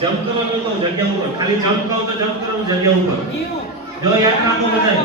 જમ્પ કરવાનું તો જગ્યા ઉપર ખાલી જમ્પ કહું તો જમ્પ કરવાનું જગ્યા ઉપર જો યાદ રાખો બધા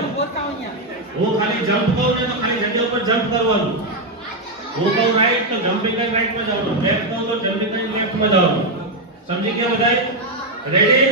હું ખાલી જમ્પ કહું ને તો ખાલી જગ્યા ઉપર જમ્પ કરવાનું હું કહું રાઈટ તો જમ્પિંગ કરીને રાઈટ માં જવાનું લેફ્ટ કહું તો જમ્પિંગ કરીને લેફ્ટ માં જવાનું સમજી ગયા બધા રેડી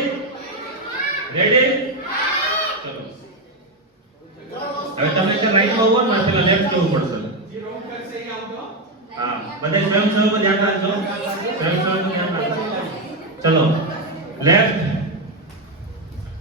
રેડી ચલો હવે તમે કે રાઈટ માં હોવ ને પેલા લેફ્ટ જવું પડશે હા બધા સ્વયંસેવક પર ધ્યાન રાખજો સ્વયંસેવક પર ધ્યાન રાખજો ચલો લેફ્ટ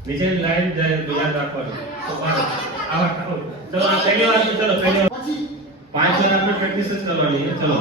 નીચે લાઈન યાદ રાખવાની તો આવા ચલો આ પહેલી વાર ચલો પહેલી વાર 5 વાર આપણે પ્રેક્ટિસ જ કરવાની છે ચલો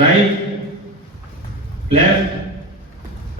right left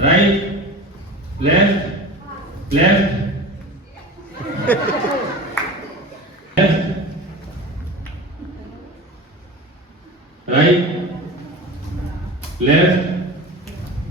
right left left left right left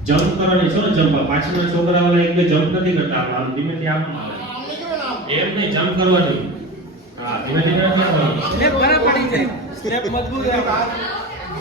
jump કરવાની છો ને જમ્પ પાછળના છોકરાઓને એક બે જમ્પ નથી કરતા આમ ધીમે ધીમે આમ આવે એમ નહીં જમ્પ કરવાની હા ધીમે ધીમે કરવાનું સ્ટેપ બરાબર પડી જાય સ્ટેપ મજબૂત રહે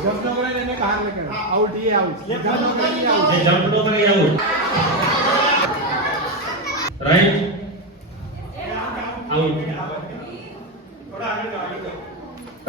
જમ્પ ન કરે એને બહાર લગાડ આઉટ એ આઉટ સ્ટેપ ન કરે આઉટ જે જમ્પ ન કરે આઉટ રાઈટ આઉટ થોડા આગળ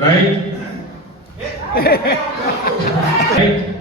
right right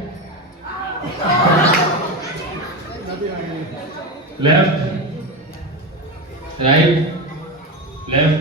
left right left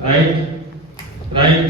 right right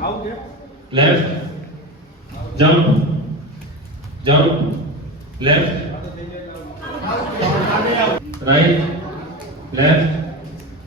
out left jump jump left right left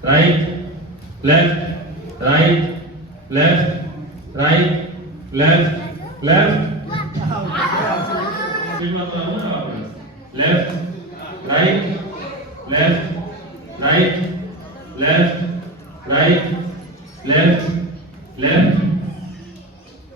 right left right left right left left left right left right left right left left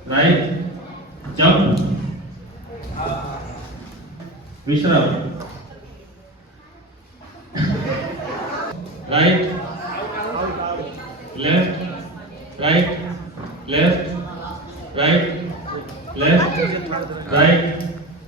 right jump विश्राम right left right left right left right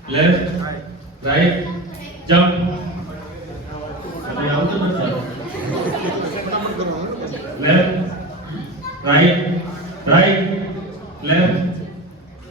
left right jump अभी आओ तो बच्चा left right right left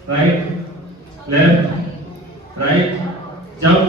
right left right jump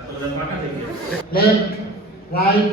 तो जब पाटा देखिए left right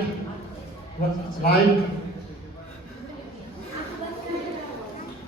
right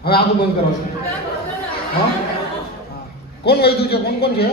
હવે આખું બંધ કરો હા કોણ વૈધું છે કોણ છે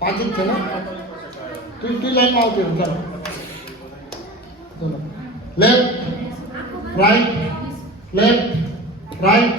પાંચ જ છે ને તું લાઈનમાં આવતી રહો ચાલો ચલો left right left right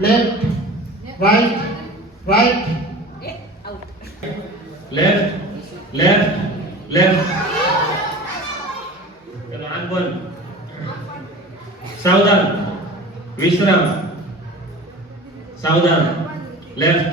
left right right left left left चलो आंख बंद सावधान विश्राम सावधान लेफ्ट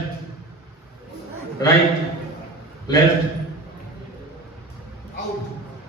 राइट लेफ्ट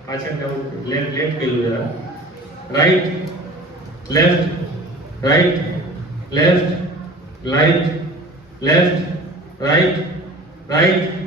पाछा डाउन लेफ्ट लेफ्ट के लिए right left right left right left right right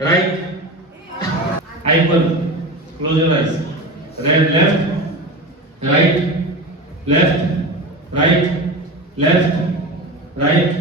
right eye open close your eyes right left right left right left right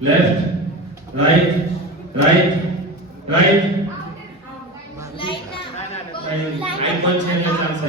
left right right right eye open છે એટલે ચાલશે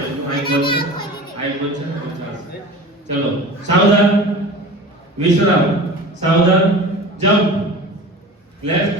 eye open છે ચાલશે ચલો સાવધાન વિશ્રામ સાવધાન jump left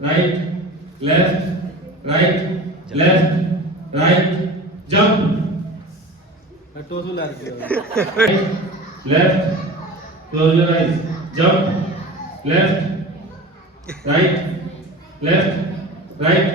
right left right left right jump તો શું લાગે left close your eyes jump left right left right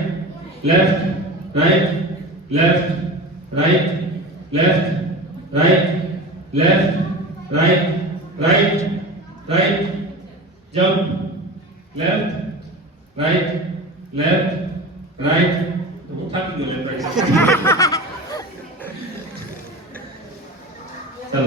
left right left right left right left right right right jump left right left right તો હું થાકી ગયો left right ચલો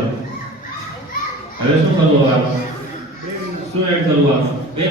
હવે શું કરવું આ શું એડ કરવું આ બે